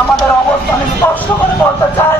আমাদের অবস্থান স্পষ্ট করে বলতে চাই,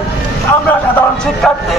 আমরা সাধারণ শিক্ষার্থী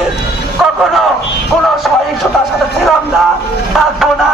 কখনো কোন সহিংসতার সাথে ছিলাম না, থাকবো না।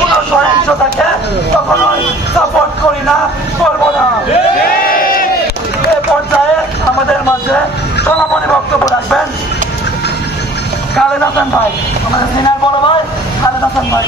কোন সহিংসতাকে কখনোই সাপোর্ট করি না, করবো না। এ পর্যায়ে আমাদের মাঝে সমাপনী বক্তব্য রাখবেন খালেদ হাসান ভাই, আমাদের সিনিয়র বড় ভাই খালেদ হাসান ভাই।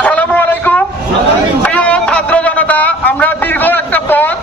আসসালামু আলাইকুম প্রিয় ছাত্র জনতা, আমরা দীর্ঘ একটা পথ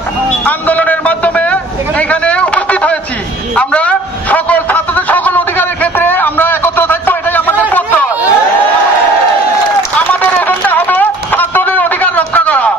আন্দোলনের মাধ্যমে এখানে উপস্থিত হয়েছি। আমরা সকল ছাত্রদের সকল অধিকারের ক্ষেত্রে আমরা একত্র থাকবো, এটাই আমাদের পথ। আমাদের এজেন্ডা হবে ছাত্রদের অধিকার রক্ষা করা,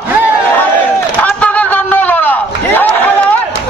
ছাত্রদের জন্য লড়া,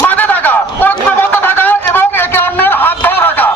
মাঝে থাকা, ঐক্যবদ্ধ থাকা এবং একে অন্যের হাত ধরে থাকা।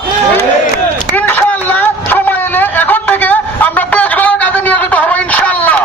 ইনশাআল্লাহ সময় এলে এখন থেকে আমরা দেশ গড়ার কাজে নিয়োজিত হবো। ইনশাআল্লাহ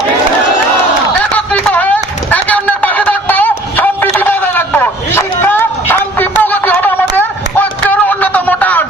একত্রিত হয়ে একে অন্যের পাশে থাকবো, সম্প্রীতি বজায় রাখবো। শিক্ষা, শান্তি, প্রগতি হবে আমাদের ঐক্যের অন্যতম টান।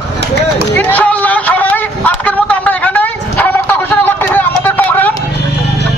ইনশাআল্লাহ সবাই আজকের মতো আমরা এখানেই সমাপ্ত ঘোষণা করতেছি। আমাদের প্রোগ্রাম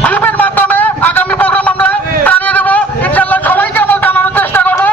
গ্রুপের মাধ্যমে আগামী প্রোগ্রাম আমরা জানিয়ে দেবো। ইনশাআল্লাহ সবাইকে আমরা জানানোর চেষ্টা করবো।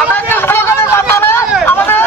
আমরা একটি স্লোগানের মাধ্যমে আমাদের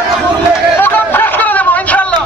প্রোগ্রাম শেষ করে দেবো। ইনশাআল্লাহ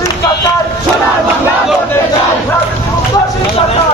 শিক্ষা চাই, সোনার বাংলা করতে চাই, রাজনীতি মুক্ত শিক্ষা চাই।